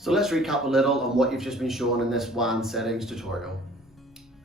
So let's recap a little on what you've just been shown in this WAN settings tutorial.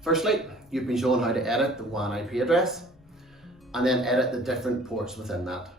Firstly, you've been shown how to edit the WAN IP address and then edit the different ports within that.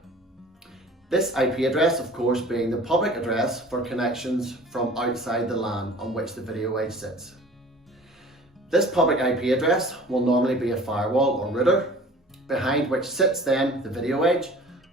This IP address, of course, being the public address for connections from outside the LAN on which the video edge sits. This public IP address will normally be a firewall or router, behind which sits then the video edge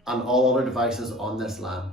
and all other devices on this LAN.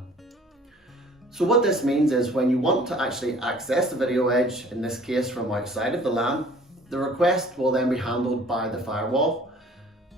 So what this means is when you want to actually access the video edge, in this case from outside of the LAN, the request will then be handled by the firewall,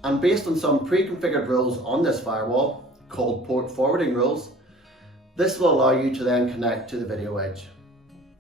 and based on some pre-configured rules on this firewall, called port forwarding rules, this will allow you to then connect to the video edge.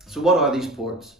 So what are these ports?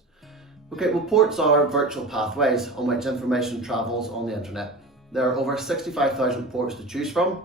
Okay, well, ports are virtual pathways on which information travels on the internet. There are over 65,000 ports to choose from,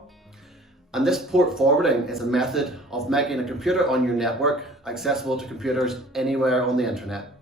and this port forwarding is a method of making a computer on your network accessible to computers anywhere on the internet,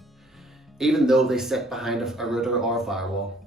even though they sit behind a router or a firewall.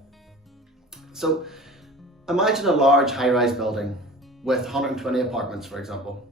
So imagine a large high-rise building with 120 apartments, for example.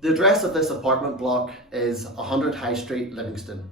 The address of this apartment block is 100 High Street, Livingston.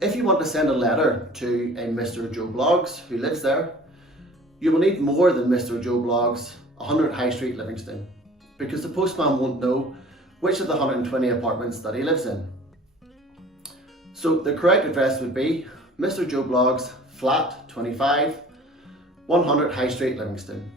If you want to send a letter to a Mr. Joe Bloggs who lives there, you will need more than Mr. Joe Bloggs, 100 High Street, Livingston, because the postman won't know which of the 120 apartments that he lives in. So the correct address would be Mr. Joe Bloggs, flat 25, 100 High Street, Livingston.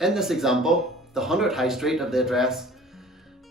In this example, the 100 High Street of the address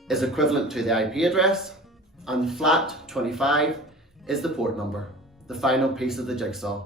is equivalent to the IP address, and flat 25 is the port number, the final piece of the jigsaw.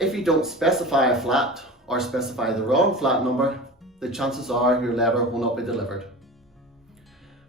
If you don't specify a flat or specify the wrong flat number, the chances are your letter will not be delivered.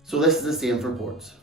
So this is the same for ports.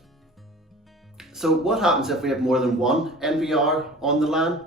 So what happens if we have more than one NVR on the LAN?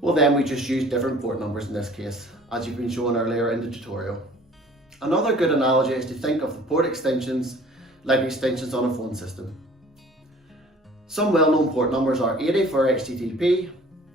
Well, then we just use different port numbers in this case, as you've been shown earlier in the tutorial. Another good analogy is to think of the port extensions like extensions on a phone system. Some well-known port numbers are 80 for HTTP,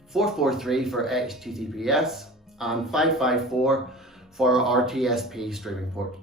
443 for HTTPS, and 554 for our RTSP streaming port.